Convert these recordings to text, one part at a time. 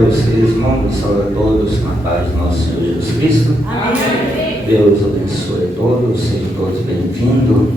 Deus, queridos irmãos, saúde a todos com a paz do nosso Senhor Jesus Cristo. Amém. Deus abençoe a todos, sejam todos bem-vindos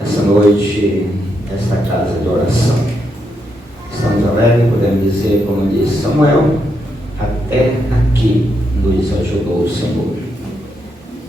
essa noite, esta casa de oração. Estamos alegres, podemos dizer, como disse Samuel, até aqui nos ajudou o Senhor.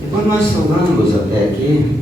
E quando nós falamos até aqui,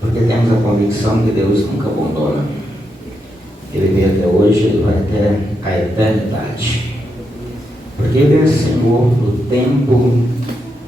porque temos a convicção que Deus nunca abandona. Ele veio até hoje, Ele vai até a eternidade. Porque Ele é Senhor do tempo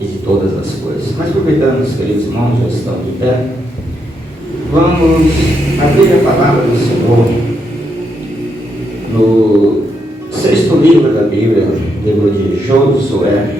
e de todas as coisas. Mas aproveitando, os queridos irmãos, já estão de pé, vamos abrir a palavra do Senhor no 6º livro da Bíblia, livro de Josué,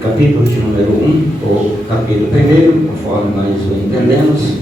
capítulo de número 1, ou capítulo 1, conforme nós o entendemos.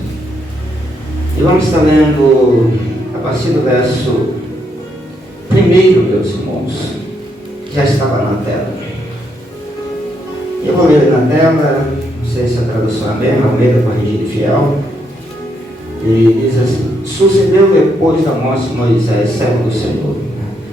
E vamos estar lendo a partir do verso 1, meus irmãos, já estava na tela. Eu vou ler na tela, não sei se a tradução é a mesma, Almeida Corrigida e Fiel. E diz assim: sucedeu depois da morte de Moisés, servo do Senhor.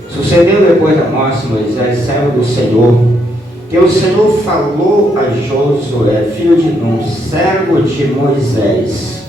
Sucedeu depois da morte de Moisés, servo do Senhor, que o Senhor falou a Josué, filho de Nun, servo de Moisés.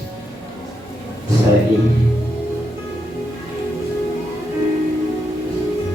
Segue.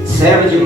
Servo de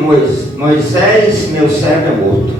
Moisés, meu servo é morto.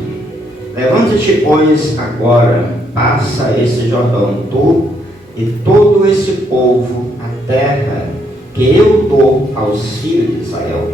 Levanta-te, pois, agora, passa esse Jordão, tu e todo esse povo, a terra que eu dou aos filhos de Israel.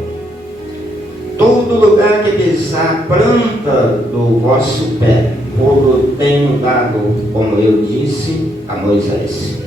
Todo lugar que pisar planta do vosso pé, por tenho dado, como eu disse a Moisés.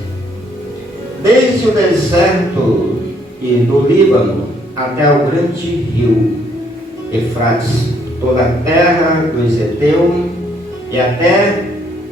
Desde o deserto e do Líbano até o grande rio Eufrates, toda a terra dos Heteus e até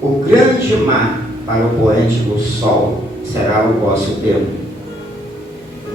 o grande mar para o poente do sol será o vosso termo.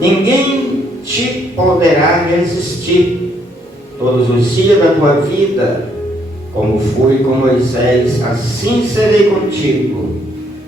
Ninguém te poderá resistir todos os dias da tua vida, como fui com Moisés, assim serei contigo.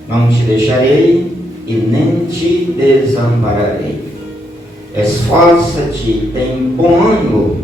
Não te deixarei e nem te desampararei. Esforça-te e tem bom ânimo,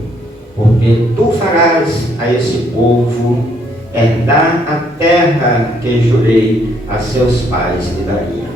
porque tu farás a esse povo herdar a terra que jurei a seus pais que daria.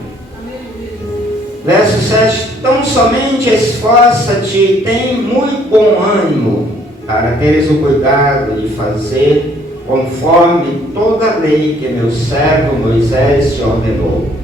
Verso 7: tão somente esforça-te e tem muito bom ânimo, para teres o cuidado de fazer conforme toda a lei que meu servo Moisés te ordenou.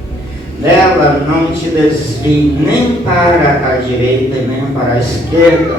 Nela não te desvie nem para a direita e nem para a esquerda,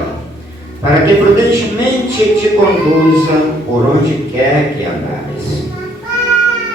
para que prudentemente te conduza por onde quer que andares.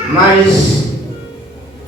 Mas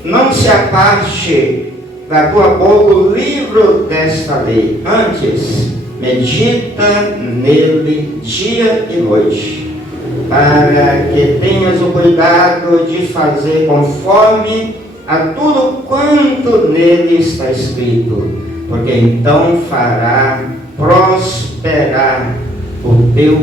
não se aparte da tua boca o livro desta lei, antes medita nele dia e noite, para que tenhas o cuidado de fazer conforme a tudo quanto nele está escrito, porque então fará prosperar o teu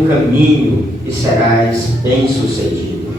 caminho e serás bem-sucedido.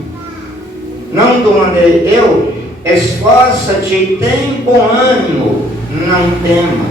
Não durante eu, esforça-te e tem bom ânimo, não tema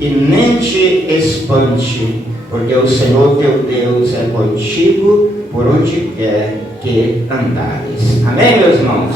e nem te espante, porque o Senhor teu Deus é contigo por onde quer que andares. Amém, meus irmãos?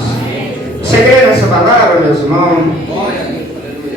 Você crê nessa palavra, meus irmãos?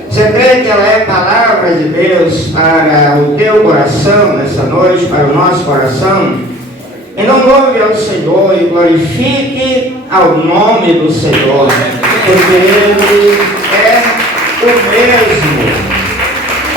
Você crê que ela é palavra de Deus para o teu coração nessa noite, para o nosso coração? Então louve ao Senhor e glorifique ao nome do Senhor, porque Ele é o mesmo.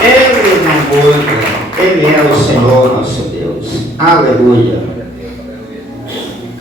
Ele não muda, Ele é o Senhor nosso Deus. Aleluia.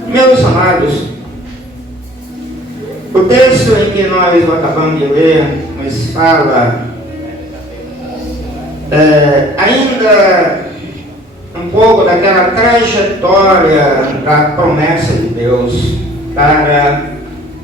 Meus amados, o texto em que nós acabamos de ler nos fala ainda um pouco daquela trajetória da promessa de Deus para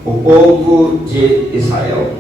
o povo de Israel.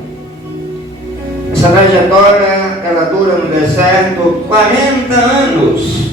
Essa trajetória, ela dura no deserto 40 anos.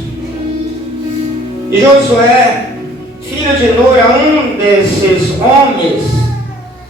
E Josué, filho de Nun, um desses homens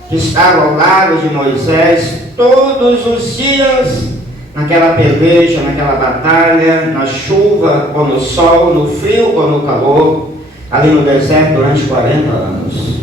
que estava ao lado de Moisés, todos os dias naquela peleja, naquela batalha, na chuva ou no sol, no frio ou no calor, ali no deserto durante 40 anos.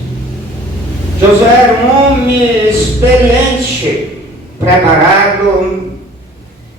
Josué era um homem experiente, preparado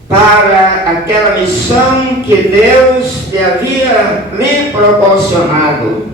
para aquela missão que Deus lhe proporcionado.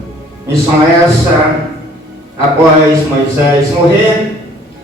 Missão essa, após Moisés morrer,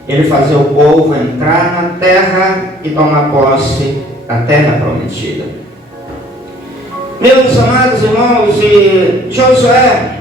ele fazer o povo entrar na terra e tomar posse da terra prometida. Meus amados irmãos, e Josué,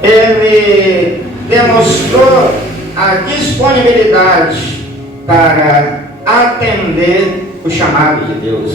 ele demonstrou a disponibilidade para atender o chamado de Deus.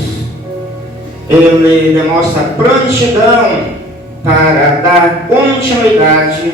Ele demonstra prontidão para dar continuidade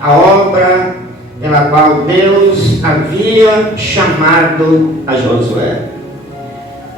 à obra pela qual Deus havia chamado a Josué.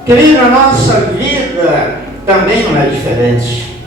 Querido, a nossa vida também não é diferente.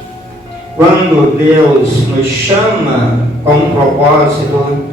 Quando Deus nos chama com um propósito,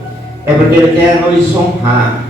é porque Ele quer nos honrar.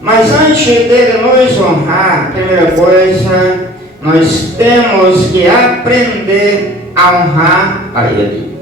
Mas antes dele nos honrar, primeira coisa, nós temos que aprender a honrar a Ele,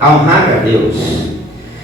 a honrar a Deus.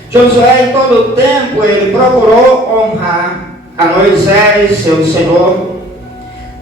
Josué, em todo o tempo, ele procurou honrar a Moisés, seu Senhor,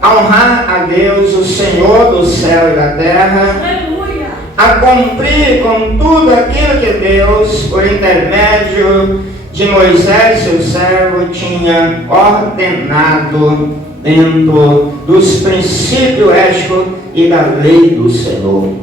a honrar a Deus, o Senhor do céu e da terra, aleluia, a cumprir com tudo aquilo que Deus, por intermédio de Moisés, seu servo, tinha ordenado dentro dos princípios éticos e da lei do Senhor.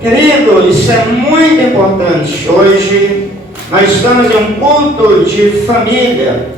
Querido, isso é muito importante. Hoje nós estamos em um culto de família.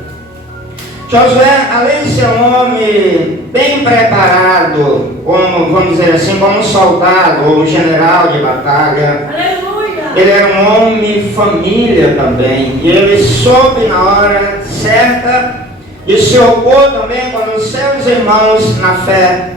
Josué, além de ser um homem bem preparado, como, vamos dizer assim, como um soldado ou um general de batalha, aleluia, ele era um homem família também. E ele soube na hora certa e se opor também quando os seus irmãos na fé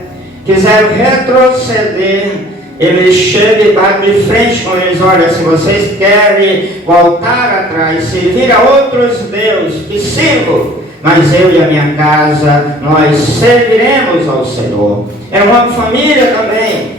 quiseram retroceder. Ele chega e bate de frente com eles: olha, se vocês querem voltar atrás, servir a outros deuses, que sirvam, mas eu e a minha casa, nós serviremos ao Senhor. É uma família também.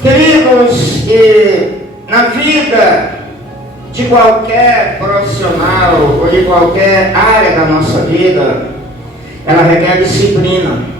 Queridos, que na vida de qualquer profissional ou de qualquer área da nossa vida, ela requer disciplina.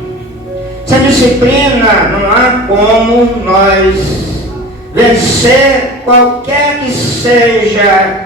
Sem disciplina não há como nós vencer qualquer que seja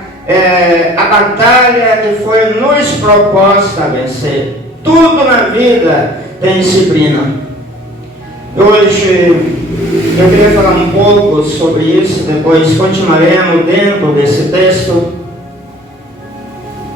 a batalha que foi nos proposta a vencer. Tudo na vida tem disciplina. Hoje eu queria falar um pouco sobre isso, depois continuaremos dentro desse texto.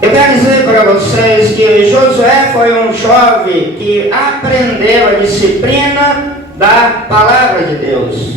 Eu quero dizer para vocês que Josué foi um jovem que aprendeu a disciplina da palavra de Deus.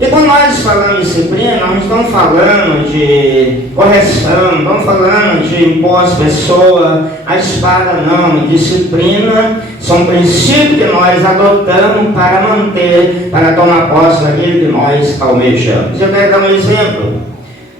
E quando nós falamos de disciplina, nós não estamos falando de correção, não estamos falando de impor às pessoas a espada, não. Disciplina são princípios que nós adotamos para manter, para tomar posse daquilo que nós almejamos. Eu quero dar um exemplo.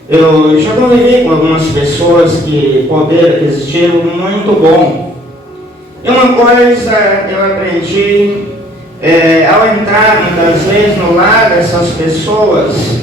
Eu já convivi com algumas pessoas que poder aquisitivo muito bom. E uma coisa eu aprendi, ao entrar muitas vezes no lar dessas pessoas,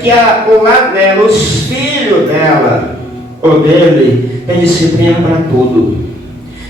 que o lar dela, os filhos dela ou dele, tem disciplina para tudo.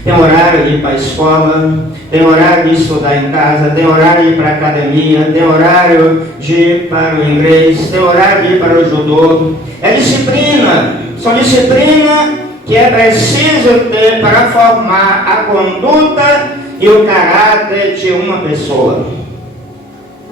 Tem horário de ir para a escola, tem horário de estudar em casa, tem horário de ir para a academia, tem horário de ir para o inglês, tem horário de ir para o judô. É disciplina, são disciplina que é preciso ter para formar a conduta e o caráter de uma pessoa.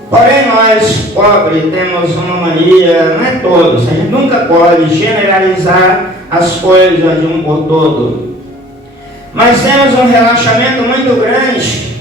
Porém, nós pobres temos uma mania, não é todos, a gente nunca pode generalizar as coisas de um por todo. Mas temos um relaxamento muito grande.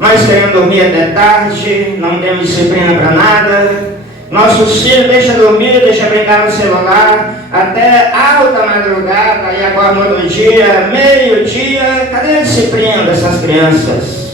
Nós queremos dormir até tarde, não temos disciplina para nada. Nossos filhos deixam dormir, deixam brincar no celular até alta madrugada e agora no outro dia, meio-dia. Cadê a disciplina dessas crianças?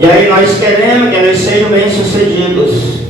E aí nós queremos que eles sejam bem-sucedidos.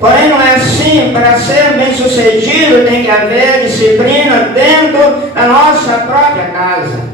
Porém não é assim. Para ser bem-sucedido tem que haver disciplina dentro da nossa própria casa.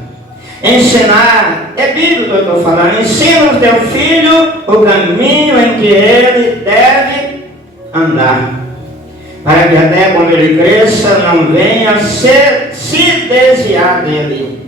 Ensinar É bíblico que eu estou falando. Ensina o teu filho o caminho em que ele deve andar, para que até quando ele cresça não venha se desviar dele.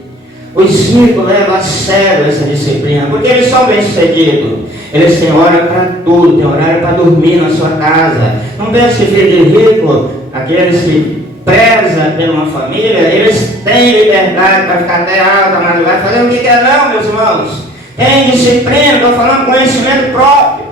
Os ricos levam a sério essa disciplina, porque eles são bem-sucedidos. Eles têm hora para tudo, têm horário para dormir na sua casa. Não pense que filho de rico, aqueles que prezam por uma família, eles têm liberdade para ficar até alta madrugada, fazer o que quer não, meus irmãos. Tem disciplina, estou falando conhecimento próprio.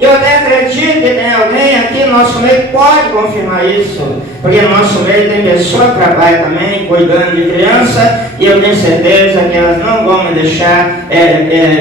Eu até acredito que tem alguém aqui no nosso meio que pode confirmar isso, porque no nosso meio tem pessoa que trabalha também, cuidando de criança, e eu tenho certeza que elas não vão me deixar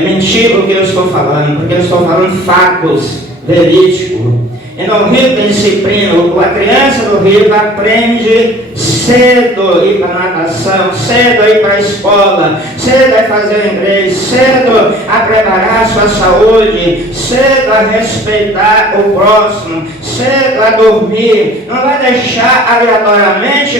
mentir o que eu estou falando, porque eu estou falando fatos verídicos. Então o rico tem disciplina, a criança do rico aprende cedo a ir para a natação, cedo a ir para a escola, cedo a fazer o inglês, cedo a preparar a sua saúde, cedo a respeitar o próximo, cedo a dormir. Não vai deixar aleatoriamente,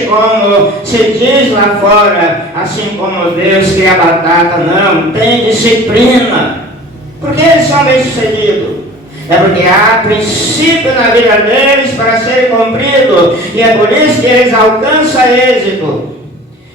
como se diz lá fora, assim como Deus cria batata. Não, tem disciplina. Por que eles são bem-sucedidos? É porque há princípio na vida deles para ser cumprido, e é por isso que eles alcançam êxito.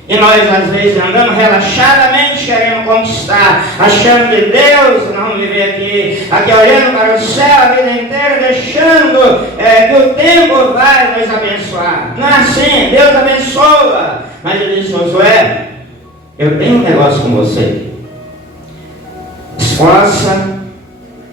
E nós às vezes andamos relaxadamente querendo conquistar, achando que Deus não vive aqui olhando para o céu a vida inteira, deixando que o tempo vai nos abençoar. Não é assim, Deus abençoa. Mas ele disse: Josué, eu tenho um negócio com você. Esforça,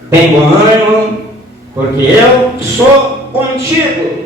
tem bom ânimo, porque eu sou contigo.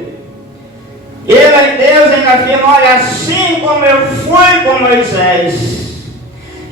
E Deus ainda afirma: olha, assim como eu fui com Moisés,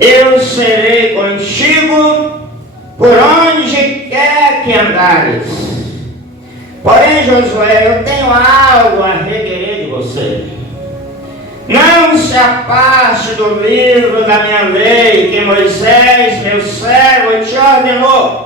eu serei contigo por onde quer que andares. Porém, Josué, eu tenho algo a requerer de você. Não se afaste do livro da minha lei, que Moisés, meu servo, te ordenou.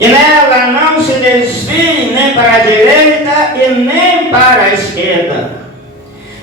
E nela não se desvie nem para a direita e nem para a esquerda,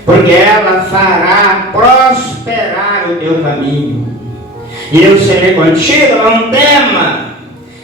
porque ela fará prosperar o teu caminho. E eu serei contigo, não tema.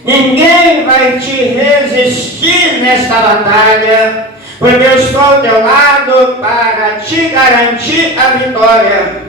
Ninguém vai te resistir nesta batalha, porque eu estou ao teu lado para te garantir a vitória.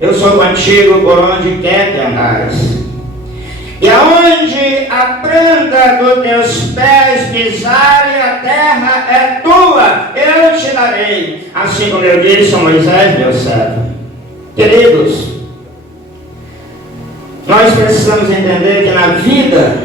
Eu sou contigo por onde quer que andares. E aonde a planta dos teus pés pisarem, a terra é tua, eu te darei. Assim como eu disse a Moisés, meu servo. Queridos, nós precisamos entender que na vida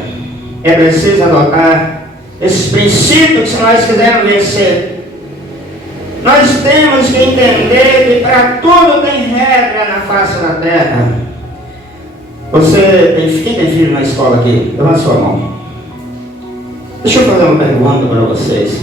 é preciso adotar esses princípios que, se nós quisermos vencer, nós temos que entender que para tudo tem regra na face da terra. Quem tem filho na escola aqui? Levanta sua mão. Deixa eu fazer uma pergunta para vocês.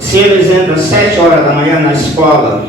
Se eles entram às 7 horas da manhã na escola,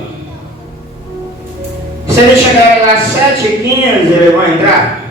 se eles chegarem lá às 7h15, eles vão entrar?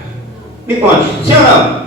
Me conte, sim ou não?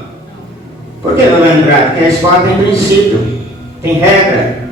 Por que não vão entrar? Porque a escola tem princípio, tem regra.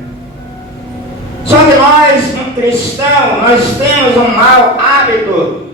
Só que nós, cristãos, nós temos um mau hábito.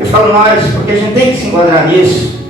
Eu falo nós, porque a gente tem que se enquadrar nisso,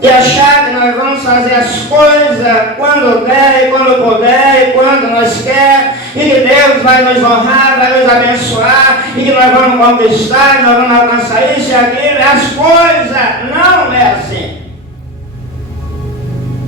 de achar que nós vamos fazer as coisas quando der, e quando puder, e quando nós quer, e que Deus vai nos honrar, vai nos abençoar, e que nós vamos conquistar, nós vamos alcançar isso e aquilo. As coisas não é assim.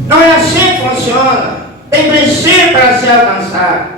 Não é assim que funciona. Tem princípio para se alcançar.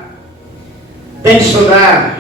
Tem que estudar.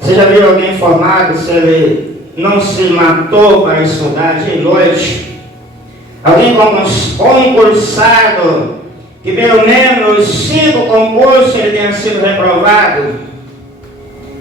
Você já viu alguém formado, se ele não se matou para estudar de noite? Alguém concursado, que pelo menos 5 concursos ele tenha sido reprovado,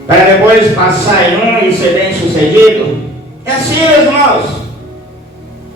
para depois passar em um e ser bem sucedido? É assim, meus irmãos.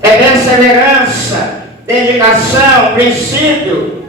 É perseverança, dedicação, princípio,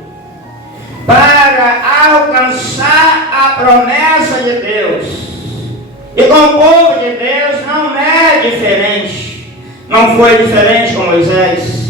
para alcançar a promessa de Deus. E com o povo de Deus não é diferente. Não foi diferente com Moisés,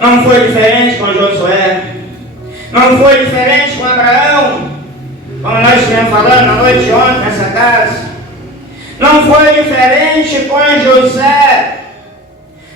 não foi diferente com Josué, não foi diferente com Abraão, como nós estivemos falando na noite de ontem nessa casa. Não foi diferente com José.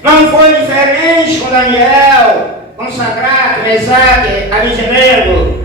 Não foi diferente com Daniel, com Sadraque, Mesaque, Abednego.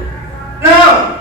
Não.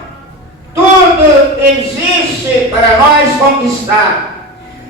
Tudo existe para nós conquistar.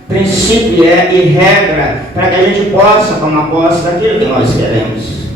Princípio e regra para que a gente possa tomar posse daquilo que nós queremos.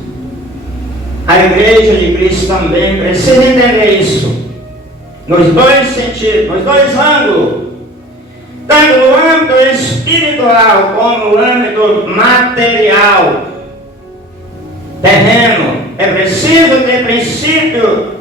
A igreja de Cristo também precisa entender isso. Nos dois sentidos, nos dois ângulos. Tanto no âmbito espiritual como no âmbito material. Terreno. É preciso ter princípio.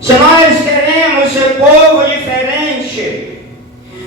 Se nós queremos ser povo diferente,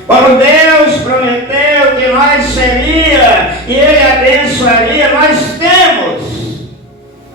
como Deus prometeu que nós seria e Ele abençoaria, nós temos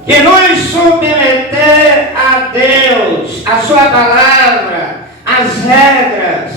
que nos submeter a Deus, a Sua palavra, as regras,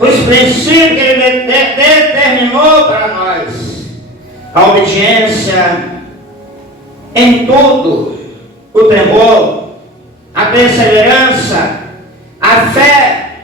os princípios que Ele determinou para nós. A obediência em tudo, o temor, a perseverança, a fé,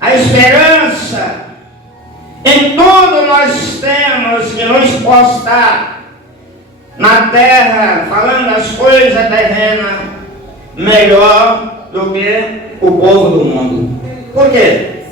a esperança. Em tudo nós temos que nos postar na terra, falando as coisas terrenas, melhor do que o povo do mundo. Por quê?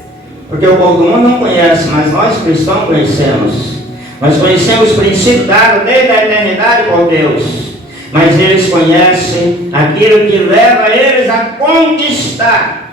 Porque o povo do mundo não conhece, mas nós cristãos conhecemos. Nós conhecemos o princípio dado desde a eternidade por Deus. Mas eles conhecem aquilo que leva eles a conquistar.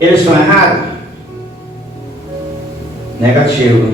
Eles estão errados? Negativo.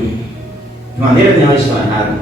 De maneira nenhuma estão errados.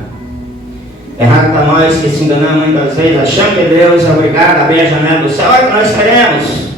Errado para nós que se enganamos muitas vezes, achando que Deus é obrigado a abrir a janela do céu. Olha o que nós queremos.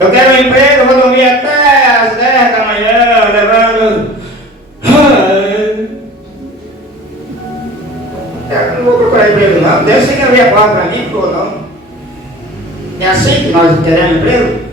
Eu quero um emprego, eu vou dormir até às 10 da manhã, levando. Eu não vou procurar emprego não. Deus tem que abrir a porta para mim, ou não. É assim que nós queremos emprego?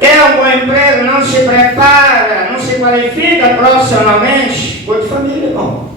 Quer um bom emprego, não se prepara, não se qualifica profissionalmente? Cuide de família, irmão.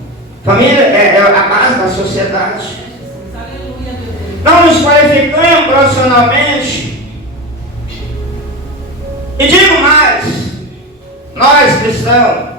Família é a base da sociedade. Não nos qualificamos profissionalmente. E digo mais, nós cristãos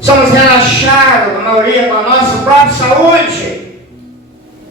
somos relaxados, a maioria, com a nossa própria saúde.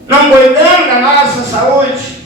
Não cuidamos da nossa saúde.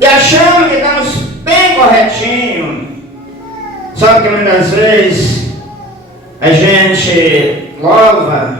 E achamos que estamos bem corretinho. Só que muitas vezes a gente louva,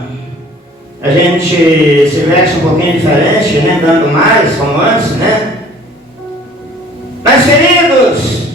a gente se veste um pouquinho diferente, né? Dando mais, como antes, né? Mas queridos,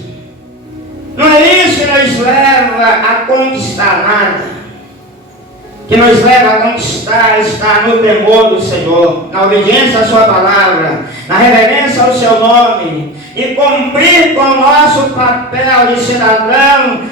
não é isso que nos leva a conquistar nada. Que nos leva a conquistar estar no temor do Senhor, na obediência à Sua palavra, na reverência ao Seu nome, e cumprir com o nosso papel de cidadão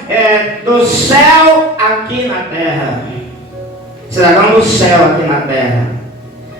do céu aqui na terra. Cidadão do céu aqui na terra.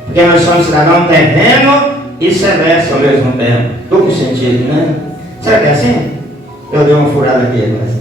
Porque nós somos cidadão terreno e celeste ao mesmo tempo. Duplo sentido, né? Será que é assim? Eu dei uma furada aqui, mas...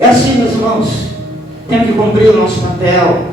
É assim, meus irmãos. Temos que cumprir o nosso papel.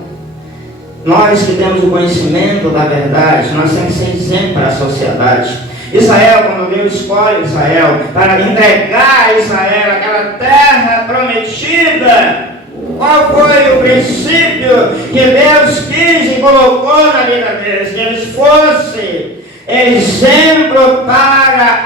Nós que temos o conhecimento da verdade, nós temos que ser exemplo para a sociedade. Israel, quando Deus escolhe Israel para entregar a Israel aquela terra prometida, qual foi o princípio que Deus quis e colocou na vida deles? Que eles fossem exemplo para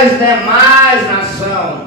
as demais nações.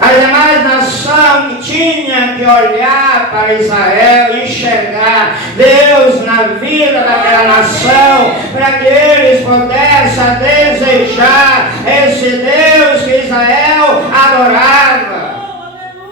As demais nações que tinham que olhar para Israel e enxergar Deus na vida daquela nação, para que eles pudessem desejar esse Deus que Israel adorava.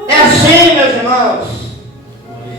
É assim, meus irmãos.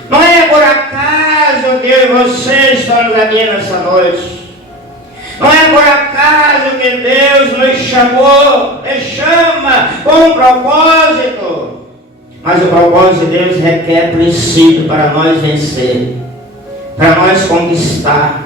Não é por acaso que eu e você estamos aqui nessa noite. Não é por acaso que Deus nos chamou, nos chama com um propósito. Mas o propósito de Deus requer princípio para nós vencer, para nós conquistar.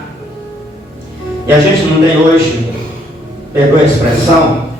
E a gente não tem hoje, perdoa a expressão,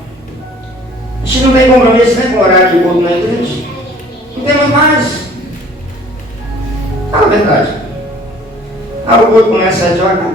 a gente não tem compromisso nem com o horário de culto na igreja. Não temos mais. Fala a verdade. O culto começa às 7 horas, tá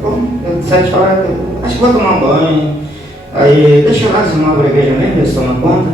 bom, 7 horas, acho que vou tomar um banho. Aí, deixa eu lá, se não abre a igreja mesmo, eles tomam conta.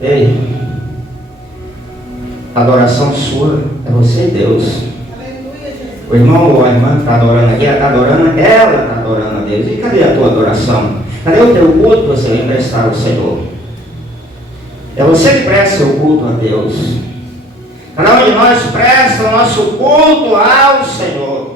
Ei, A adoração sua é você e Deus. O irmão ou a irmã que está adorando aqui, ela está adorando a Deus. E cadê a tua adoração? Cadê o teu culto que você vem prestar ao Senhor? É você que presta o culto a Deus. Cada um de nós presta o nosso culto ao Senhor.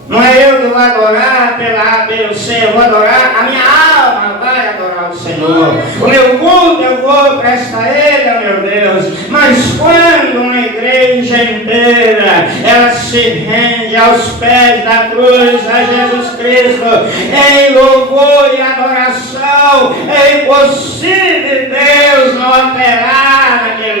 Não é eu que vou adorar pela A, B ou C, eu vou adorar, a minha alma vai adorar o Senhor. O meu culto eu vou prestar a Ele, ó meu Deus. Mas quando uma igreja inteira, ela se rende aos pés da cruz a Jesus Cristo, em louvor e adoração, é impossível Deus não operar naquele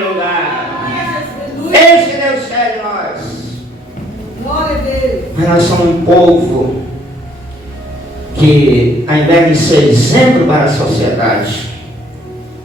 lugar. Esse que Deus quer de nós. Glória a Deus. Mas nós somos um povo que, ao invés de ser exemplo para a sociedade,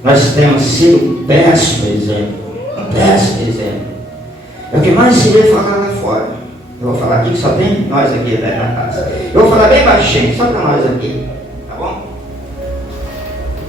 nós temos sido um péssimo exemplo. Um péssimo exemplo. É o que mais se vê falar lá fora. Eu vou falar aqui que só tem nós aqui na casa. Eu vou falar bem baixinho, só para nós aqui. Tá bom?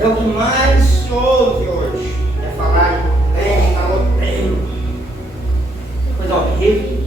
É o que mais se ouve hoje. É falar em caloteiro. Coisa horrível.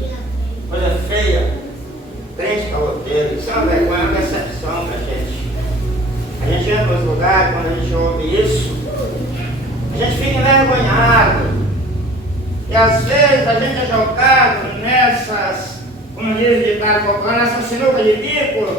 Coisa feia, crente caloteiro, isso é uma vergonha, uma decepção pra gente. A gente entra nos lugares, quando a gente ouve isso, a gente fica envergonhado. E às vezes a gente é jogado nessas, como diz o ditado popular, nessa sinuca de bico,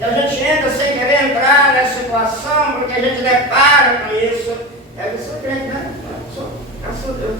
e a gente entra sem querer entrar nessa situação, porque a gente depara com isso. É que sou crente, né? Graças a Deus.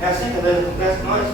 É assim que às vezes acontece com nós.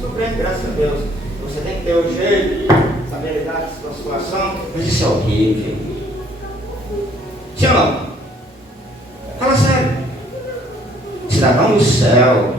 Eu sou crente, graças a Deus. Você tem que ter o jeito de saber lidar com a situação, mas isso é horrível. Sim ou não? Fala sério. Cidadão do céu,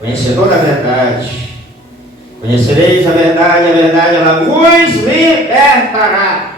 conhecedor da verdade. Conhecereis a verdade ela vos libertará.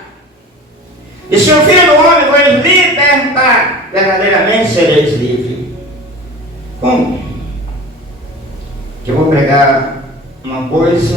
E se o Filho do Homem vos libertar, verdadeiramente sereis livres. Como? Que eu vou pregar uma coisa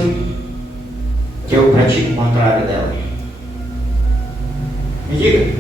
que eu pratico o contrário dela. Me diga,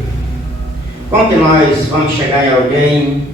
como que nós vamos chegar em alguém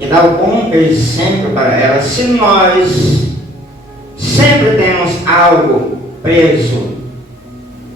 e dar o bom exemplo para ela se nós sempre temos algo preso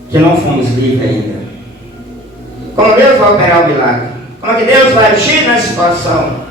que não fomos livres ainda? Como Deus vai operar o milagre? Como que Deus vai agir na situação?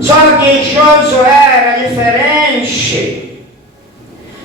Só que Josué era diferente.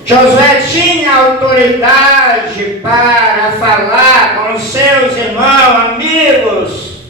Josué tinha autoridade para falar com os seus irmãos, amigos,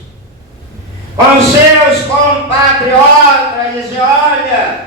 com os seus compatriotas, e dizer: olha,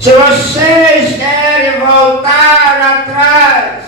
se vocês querem voltar atrás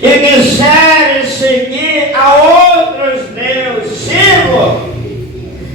e quiserem seguir a outros deuses, sigam.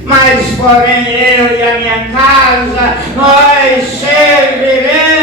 Mas, porém, eu e a minha casa, nós serviremos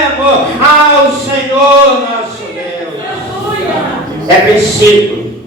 ao Senhor nosso Deus. É princípio.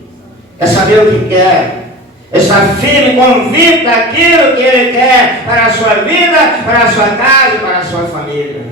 É saber o que quer. Estar firme, convicto daquilo que Ele quer para a sua vida, para a sua casa e para a sua família.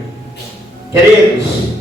Queridos,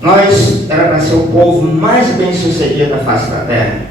nós era para ser o povo mais bem sucedido da face da terra.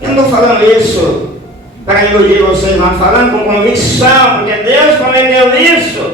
Eu não estou falando isso para iludir vocês, não, falando com convicção, porque Deus prometeu isso.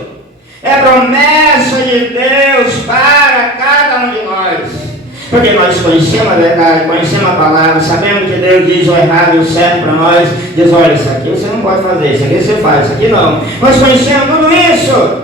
É promessa de Deus para cada um de nós. Porque nós conhecemos a verdade, conhecemos a palavra, sabemos que Deus diz o errado e o certo para nós. Diz: olha, isso aqui você não pode fazer, isso aqui você faz, isso aqui não. Nós conhecemos tudo isso.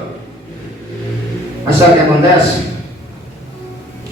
Mas sabe o que acontece?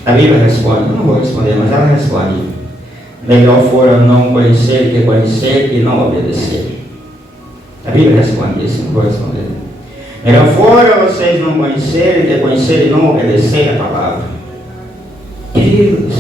A Bíblia responde, eu não vou responder, mas ela responde: melhor fora não conhecer que conhecer e não obedecer. A Bíblia responde isso, não vou responder. Melhor fora vocês não conhecerem que conhecer e não obedecer a palavra. Queridos,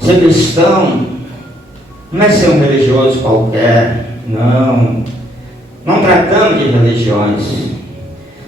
ser cristão não é ser um religioso qualquer, não. Não tratamos de religiões.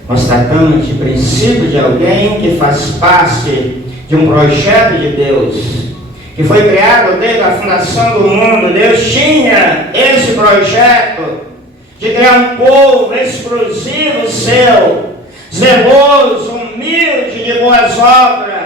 Nós tratamos de princípio de alguém que faz parte de um projeto de Deus, que foi criado desde a fundação do mundo. Deus tinha esse projeto de criar um povo exclusivo seu, zeloso, humilde, de boas obras.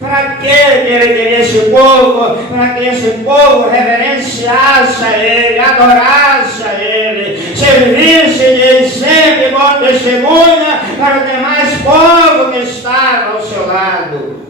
Para que Ele queria esse povo? Para que esse povo reverenciasse a Ele, adorasse a Ele, servisse de sempre bom testemunha para o demais povo que estava ao seu lado.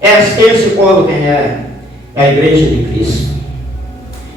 Esse povo quem é? É a igreja de Cristo.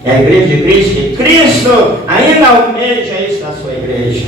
É a igreja de Cristo, que Cristo ainda almeja isso da sua igreja.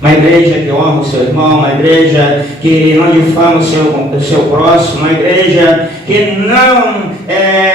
Uma igreja que honra o seu irmão, uma igreja que não difama o seu próximo, uma igreja que não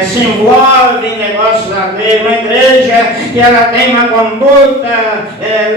se envolve em negócios alheios, uma igreja que ela tem uma conduta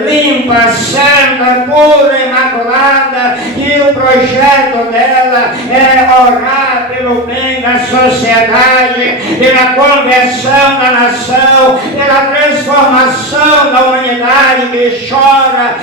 limpa, santa, pura, imaculada, que o projeto dela é orar pelo bem da sociedade, pela conversão da nação, pela transformação da humanidade que chora,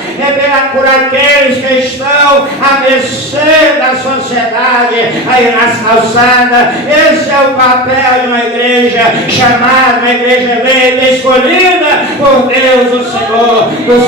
por aqueles que estão à mercê da sociedade aí nas calçadas. Esse é o papel de uma igreja chamada, uma igreja eleita, escolhida por Deus, o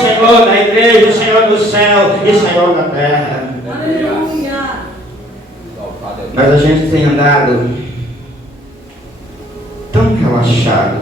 Senhor da igreja, o Senhor do céu e o Senhor da terra. Aleluia. Mas a gente tem andado tão relaxado,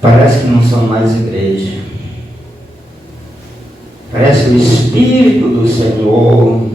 parece que não são mais igreja. Parece que o Espírito do Senhor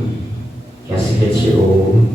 já se retirou.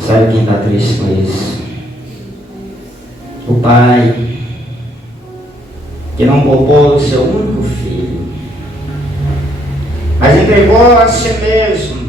Sabe quem está triste com isso? O Pai, que não poupou o seu único filho, mas entregou a si mesmo,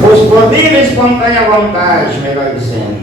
por livre e espontânea vontade, melhor dizendo,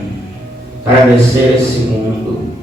para vencer esse mundo,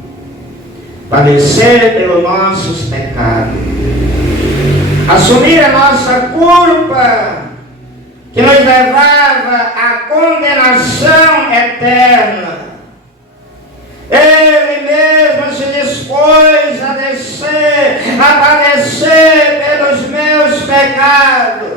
padecer pelos nossos pecados, assumir a nossa culpa, que nos levava à condenação eterna. Ele mesmo se dispôs a descer, a padecer pelos meus pecados,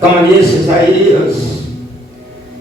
como disse Isaías,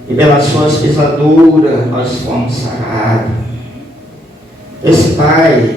e pelas suas pisaduras nós fomos sarados. Esse pai,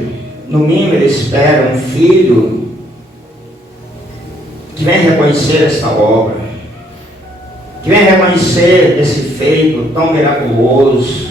no mínimo, ele espera um filho que venha reconhecer esta obra, que venha reconhecer esse feito tão miraculoso,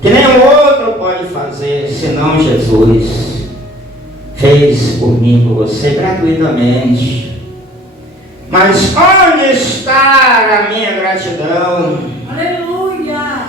que nenhum outro pode fazer, senão Jesus fez por mim, por você, gratuitamente. Mas onde está a minha gratidão? Aleluia.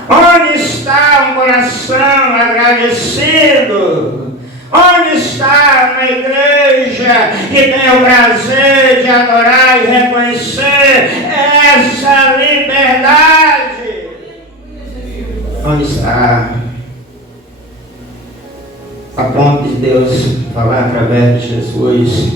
Onde está um coração agradecido? Onde está uma igreja que tem o prazer de adorar e reconhecer essa liberdade? Onde está? A ponto de Deus falar através de Jesus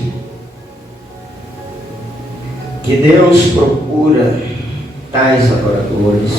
que Deus procura tais adoradores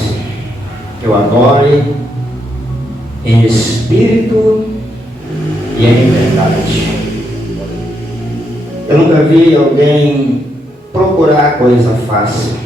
que o adore em espírito e em verdade. Eu nunca vi alguém procurar coisa fácil.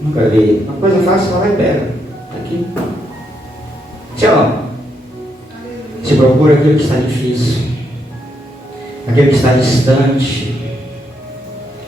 Nunca vi. Uma coisa fácil, ela vai e pega. Está aqui. Tchau. Se procura aquilo que está difícil, aquilo que está distante,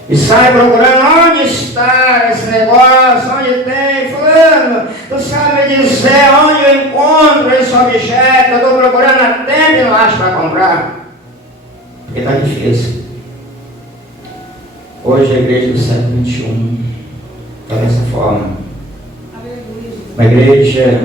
e sai procurando onde está esse negócio, onde tem, fulano, tu sabe me dizer onde eu encontro esse objeto, eu estou procurando há tempo e não acho para comprar, porque está difícil. Hoje a igreja do século XXI está dessa forma. Uma igreja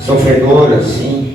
sofredora, sim,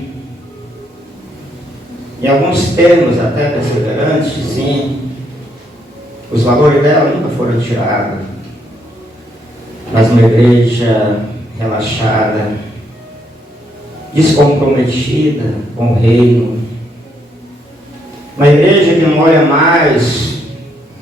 em alguns termos até perseverantes, sim. Os valores dela nunca foram tirados, mas uma igreja relaxada, descomprometida com o reino, uma igreja que não olha mais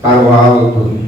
para o alto,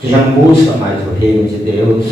que já não busca mais o reino de Deus,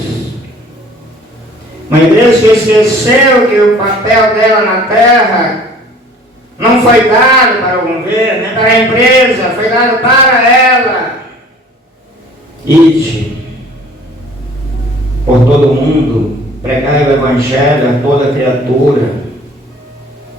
uma igreja que esqueceu que o papel dela na terra não foi dado para o governo, nem para a empresa, foi dado para ela. Ide por todo mundo, pregai o evangelho a toda criatura.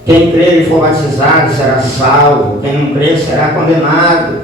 Quem crer e for batizado será salvo, quem não crer será condenado.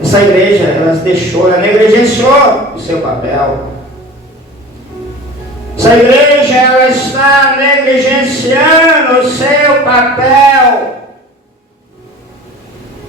Essa igreja, ela negligenciou o seu papel. Essa igreja, ela está negligenciando o seu papel.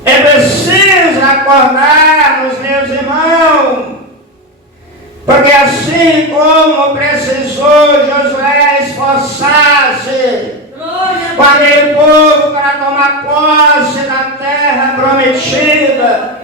É preciso acordarmos, meus irmãos, porque assim como precisou Josué esforçar-se com aquele povo para tomar posse da terra prometida,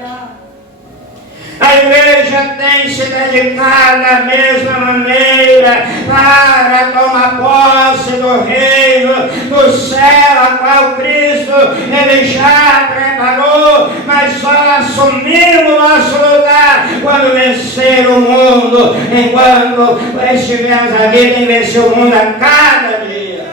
a igreja tem se dedicado da mesma maneira para tomar posse do reino do céu, a qual Cristo ele já preparou, mas só assumimos nosso lugar quando vencer o mundo. Enquanto estivermos aqui, tem que vencer o mundo a cada dia.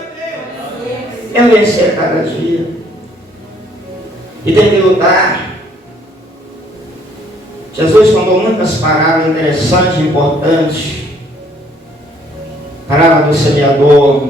Eu vencer a cada dia. E tem que lutar. Jesus falou muitas palavras interessantes e importantes. Palavra do semeador,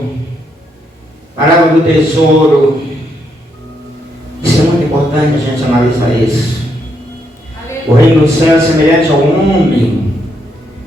palavra do tesouro. Isso é muito importante a gente analisar isso. O reino do céu é semelhante a um homem,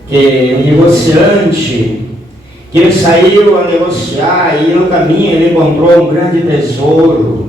que é um negociante, que ele saiu a negociar e no caminho ele encontrou um grande tesouro.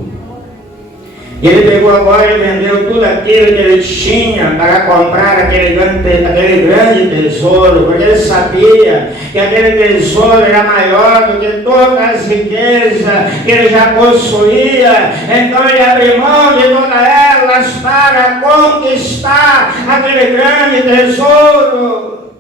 E ele pegou agora e vendeu tudo aquilo que ele tinha para comprar aquele grande tesouro, porque ele sabia que aquele tesouro era maior do que todas as riquezas que ele já possuía. Então ele abriu mão de todas elas para conquistar aquele grande tesouro.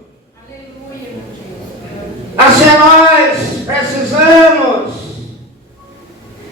Assim nós precisamos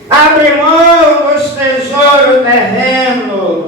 abrir mão dos tesouros terrenos,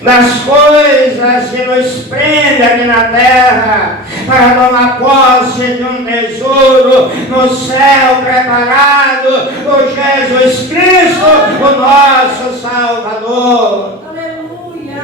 das coisas que nos prendem aqui na terra, para tomar posse de um tesouro no céu preparado por Jesus Cristo, o nosso Salvador. Aleluia!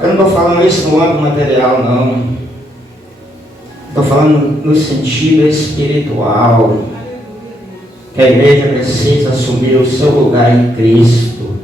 Eu não estou falando isso no âmbito material, não. Estou falando no sentido espiritual. Que a igreja precisa assumir o seu lugar em Cristo.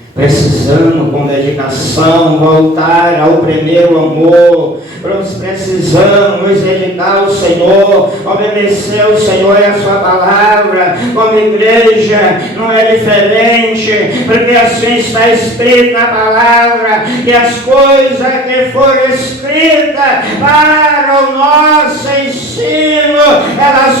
Precisamos, com dedicação, voltar ao primeiro amor. Nós precisamos nos dedicar ao Senhor, obedecer ao Senhor e a sua palavra. Como igreja, não é diferente, porque assim está escrito na palavra, que as coisas que foram escritas para o nosso ensino, elas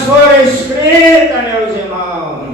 foram escritas, meus irmãos.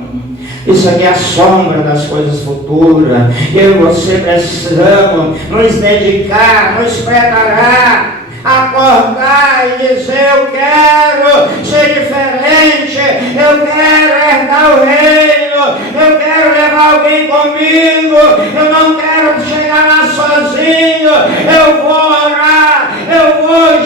Isso aqui é a sombra das coisas futuras. Eu e você precisamos nos dedicar, nos preparar, acordar e dizer: eu quero ser diferente, eu quero herdar o reino, eu quero levar alguém comigo, eu não quero chegar lá sozinho, eu vou orar, eu vou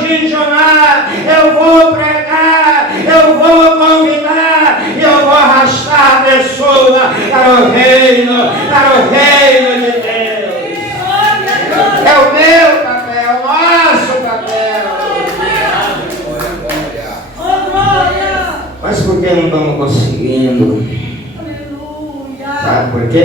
jejuar, eu vou pregar, eu vou convidar, eu vou arrastar a pessoa para o reino de Deus. É o meu papel, o nosso papel. Mas por que não estamos conseguindo? Sabe por quê?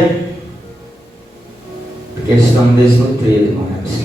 Porque estamos desnutridos, irmãos.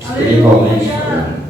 Espiritualmente falando.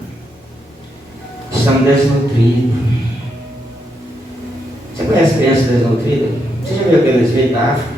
Estamos desnutridos. Você conhece criança desnutrida? Você já viu aqueles vídeos da África?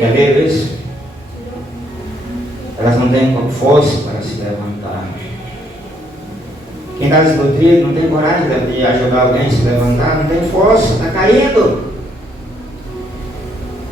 Já viu isso? Elas não têm força para se levantar. Quem está desnutrido não tem coragem de ajudar alguém a se levantar, não tem força, está caído.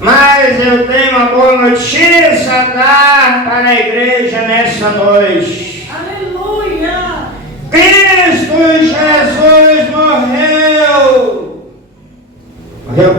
Mas eu tenho uma boa notícia a dar para a igreja nesta noite. Aleluia! Cristo Jesus morreu. Morreu?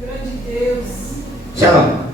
Grande Deus. Sim ou não?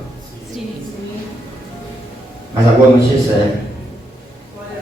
Sim. Mas a boa notícia é: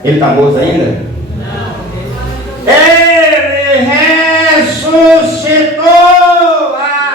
ele está morto ainda? Não. Ele ressuscitou.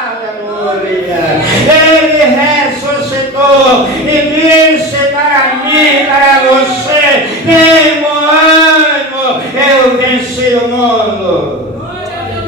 Aleluia. Ele ressuscitou e disse para mim, para você: tenho ânimo, eu venci o mundo.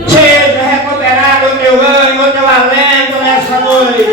Seja recuperado o teu ânimo, o teu alento nessa noite.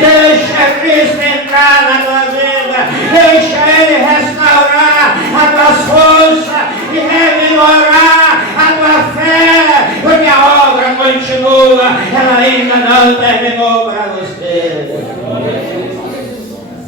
Deixa Cristo entrar na tua vida. Deixa Ele restaurar as tuas forças e revigorar a tua fé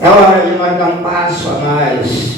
É hora de nós dar um passo a mais.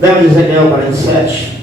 Lembra de Ezequiel 47?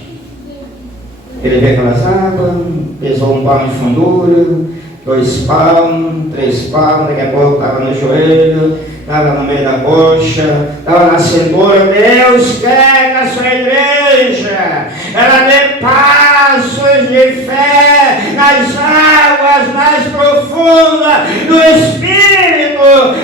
Ele vê aquelas águas, pesou 1 palmo de fundura, 2 palmos, 3 palmos, daqui a pouco estava no joelho, estava no meio da coxa, estava na cintura. Deus quer que a sua igreja, ela dê passos de fé nas águas mais profundas do Espírito,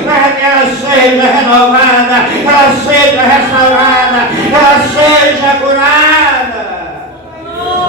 para que ela seja renovada, ela seja restaurada, ela seja curada.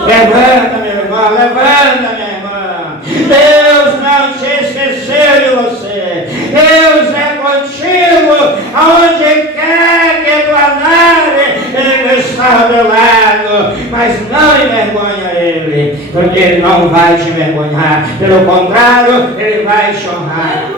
Levanta, meu irmão, levanta, minha irmã. Deus não te esqueceu de você. Deus é contigo, aonde quer que tu andares, Ele está ao teu lado. Mas não envergonha Ele, porque Ele não vai te envergonhar. Pelo contrário, Ele vai te honrar.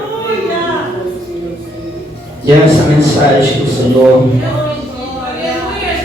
E essa mensagem que o Senhor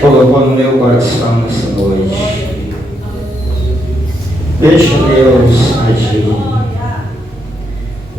colocou no meu coração nessa noite. Deixa Deus agir.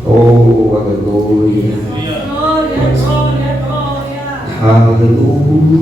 Oh, aleluia. Glória, glória, glória. Aleluia.